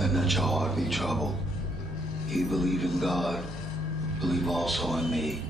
and let your heart be troubled. You believe in God, believe also in me.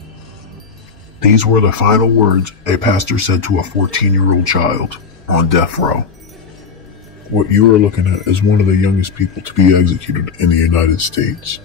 These were the final words a pastor said to a 14-year-old child on death row. What you are looking at is one of the youngest people to be executed in the United States.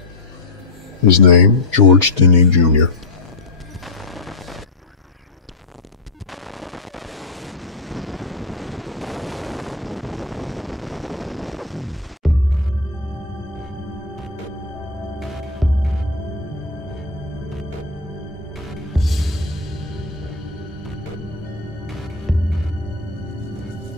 His name, George Stinney Jr.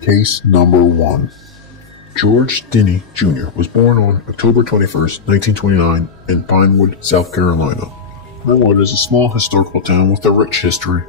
Case number 1. George Stinney Jr. was born on October 21st, 1929 in Pinewood, South Carolina. Pinewood is a small historical town with a rich history.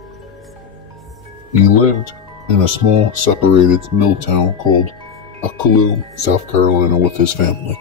He lived in a small separated mill town called Arcene, South Carolina with his family.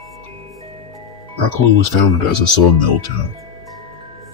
Arcene was founded as a sawmill town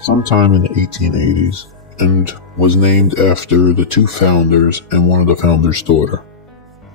sometime in the 1880s and was named after the two founders and one of the founders' daughter.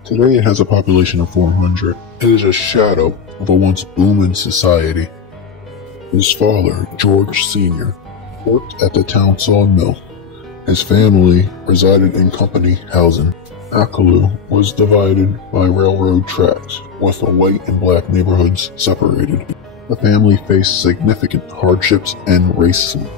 Today it has a population of 400. It is a shadow of a once booming society. His father, George Sr., worked at the town sawmill. His family resided in company housing. Arcene was divided by railroad tracks, with the white and black neighborhoods separated. The family faced significant hardships and racism.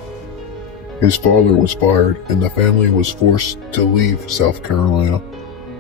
His father was fired, and the family was forced to leave South Carolina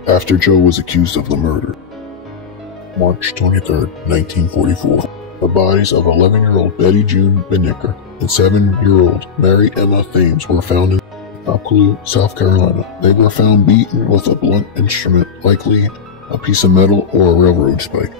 after Joe was accused of the murder. March 23, 1944. The bodies of 11-year-old Betty June Benicker and 7-year-old Mary Emma Thames were found in Arcene, South Carolina. They were found beaten with a blunt instrument, likely a piece of metal or a railroad spike.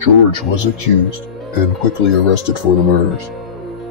George was accused and quickly arrested for the murders.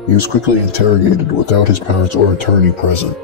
He was quickly interrogated without his parents or attorney present.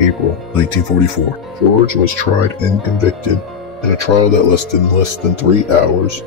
April 1944. George was tried and convicted in a trial that lasted less than 3 hours,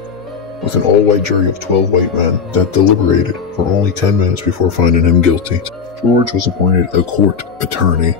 with an all-white jury of 12 white men that deliberated for only 10 minutes before finding him guilty. George was appointed a court attorney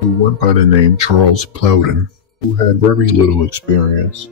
who went by the name Charles Plowden, who had very little experience,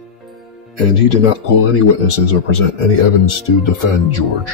and he did not call any witnesses or present any evidence to defend George.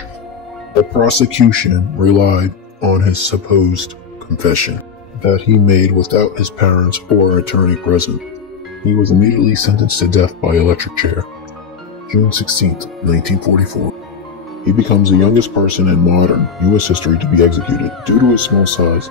The prosecution relied on his supposed confession that he made without his parents or attorney present. He was immediately sentenced to death by electric chair. June 16, 1944. He becomes the youngest person in modern U.S. history to be executed. Due to his small size,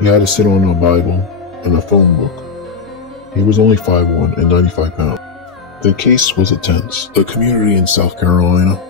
he had to sit on a Bible and a phone book. He was only 5'1" and 95 pounds. The case was intense. The community in South Carolina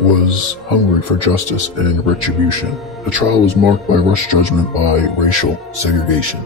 was hungry for justice and retribution. The trial was marked by rush judgment by racial segregation.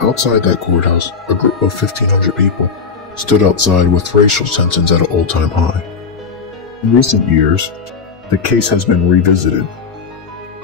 Outside that courthouse, a group of 1,500 people stood outside with racial tensions at an all-time high. In recent years, the case has been revisited,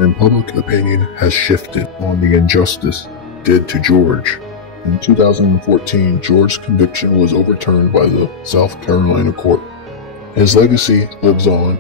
and public opinion has shifted on the injustice did to George. In 2014, George's conviction was overturned by the South Carolina court. His legacy lives on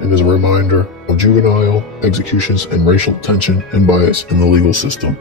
and is a reminder of juvenile executions and racial tension and bias in the legal system.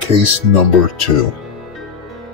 Case number 2.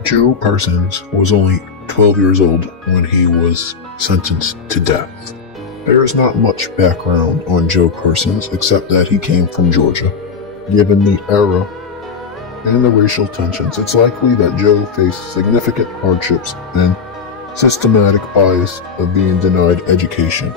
Joe Persons was only 12 years old when he was sentenced to death. There is not much background on Joe Persons except that he came from Georgia. Given the era and the racial tensions, it's likely that Joe faced significant hardships and systematic bias of being denied education.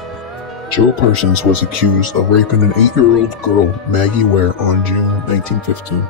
Joe Persons was accused of raping an 8-year-old girl, Maggie Ware, on June 1915.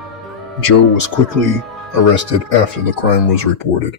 Joe was quickly arrested after the crime was reported.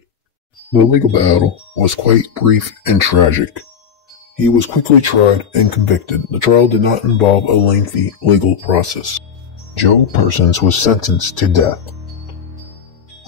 The legal battle was quite brief and tragic. He was quickly tried and convicted. The trial did not involve a lengthy legal process. Joe Persons was sentenced to death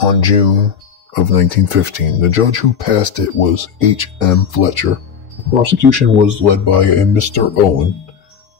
on June of 1915. The judge who passed it was H.M. Fletcher. The prosecution was led by a Mr. Owen,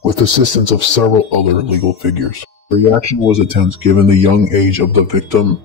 with assistance of several other legal figures. The reaction was intense given the young age of the victim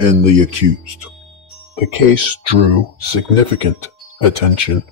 and the accused. The case drew significant attention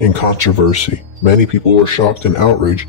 and controversy. Many people were shocked and outraged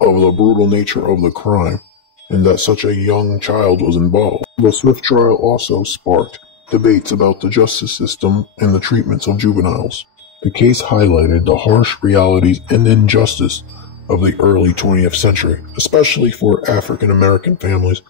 over the brutal nature of the crime and that such a young child was involved. The swift trial also sparked debates about the justice system and the treatments of juveniles. The case highlighted the harsh realities and injustice of the early 20th century, especially for African American families,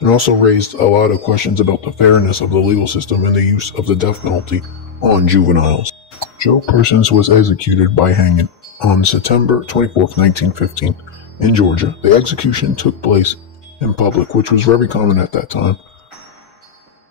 and also raised a lot of questions about the fairness of the legal system and the use of the death penalty on juveniles. Joe Persons was executed by hanging on September 24, 1915, in Georgia. The execution took place in public, which was very common at that time.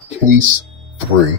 Case 3.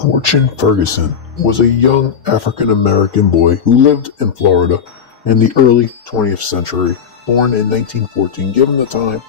Fortune Ferguson was a young African-American boy who lived in Florida in the early 20th century, born in 1914. Given the time,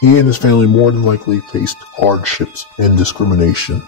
he and his family more than likely faced hardships and discrimination.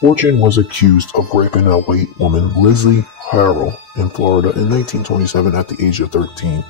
Fortune was accused of raping a white woman, Lizzie Harrell, in Florida in 1927 at the age of 13.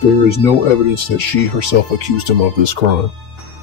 There is no evidence that she herself accused him of this crime.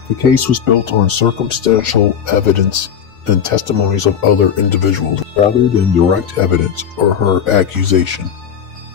The case was built on circumstantial evidence and testimonies of other individuals, rather than direct evidence or her accusation.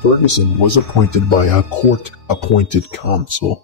Ferguson was appointed by a court-appointed counsel,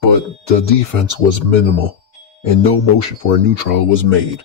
but the defense was minimal, and no motion for a new trial was made.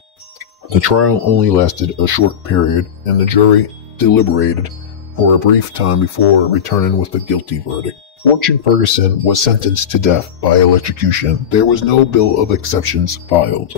The trial only lasted a short period, and the jury deliberated for a brief time before returning with a guilty verdict. Fortune Ferguson was sentenced to death by electrocution. There was no bill of exceptions filed.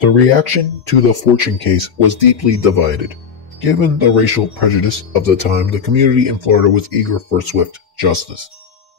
The reaction to the Fortune case was deeply divided. Given the racial prejudice of the time, the community in Florida was eager for swift justice.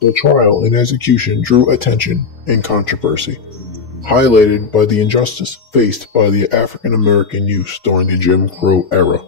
The trial and execution drew attention and controversy, highlighted by the injustice faced by the African American youth during the Jim Crow era.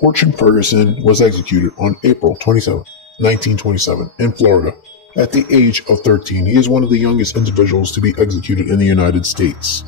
Fortune Ferguson was executed on April 27, 1927, in Florida, at the age of 13. He is one of the youngest individuals to be executed in the United States.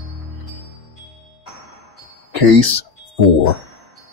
Case 4.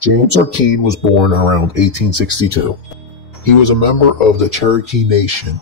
James Arcene was born around 1862. He was a member of the Cherokee Nation.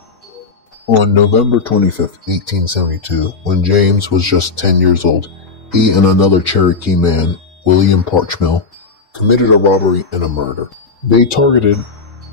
On November 25, 1872, when James was just 10 years old, he and another Cherokee man, William Parchmill, committed a robbery and a murder. They targeted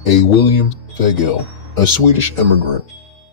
a William Fagel, a Swedish immigrant.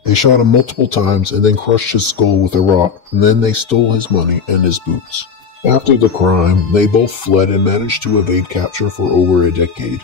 They shot him multiple times and then crushed his skull with a rock, and then they stole his money and his boots. After the crime, they both fled and managed to evade capture for over a decade.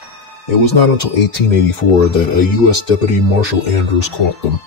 It was not until 1884 that a U.S. Deputy Marshal Andrews caught them.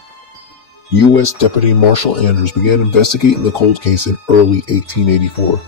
U.S. Deputy Marshal Andrews began investigating the cold case in early 1884.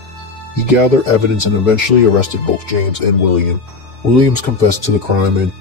He gathered evidence and eventually arrested both James and William. Williams confessed to the crime, and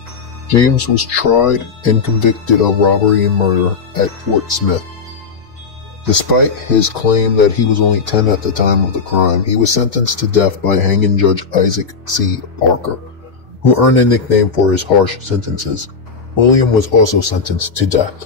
James was tried and convicted of robbery and murder at Fort Smith. Despite his claim that he was only 10 at the time of the crime, he was sentenced to death by hanging Judge Isaac C. Parker, who earned a nickname for his harsh sentences. William was also sentenced to death.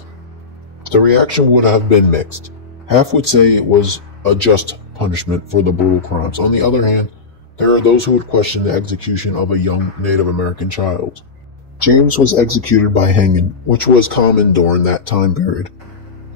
The reaction would have been mixed. Half would say it was a just punishment for the brutal crimes. On the other hand, there are those who would question the execution of a young Native American child. James was executed by hanging, which was common during that time period.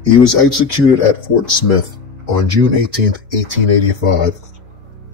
He was executed at Fort Smith on June 18, 1885.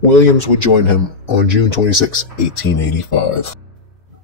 Williams would join him on June 26, 1885.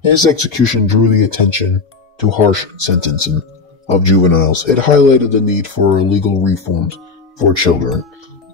His execution drew the attention to harsh sentencing of juveniles. It highlighted the need for legal reforms for children.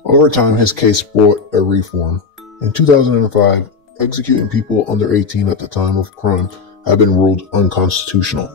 Over time, his case brought a reform. In 2005, executing people under 18 at the time of crime had been ruled unconstitutional.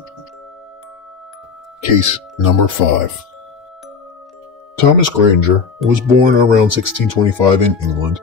Case number 5. Thomas Granger was born around 1625 in England.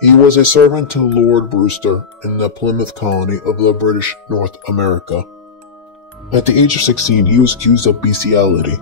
He was a servant to Lord Brewster in the Plymouth Colony of the British North America. At the age of 16, he was accused of bestiality.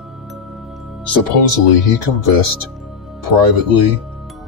Supposedly, he confessed privately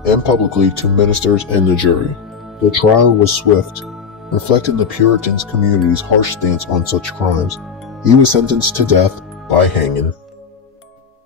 and publicly to ministers and the jury. The trial was swift, reflecting the Puritan community's harsh stance on such crimes. He was sentenced to death by hanging.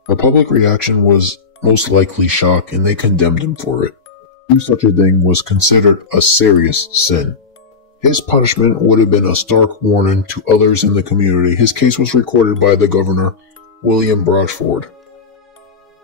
The public reaction was most likely shock, and they condemned him for it. To do such a thing was considered a serious sin. His punishment would have been a stark warning to others in the community. His case was recorded by the governor, William Brochford.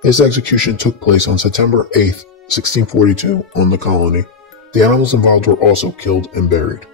His execution took place on September 8, 1642, on the colony. The animals involved were also killed and buried.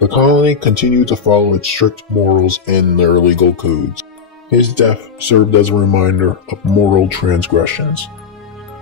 The colony continued to follow its strict morals and their legal codes. His death served as a reminder of moral transgressions.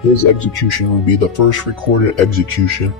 His execution would be the first recorded execution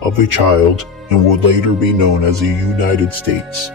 of a child and would later be known as the United States.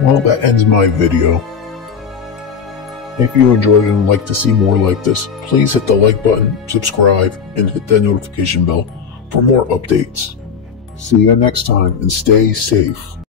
Well, that ends my video. If you enjoyed it and would like to see more like this, please hit the like button, subscribe, and hit that notification bell for more updates. See you next time and stay safe.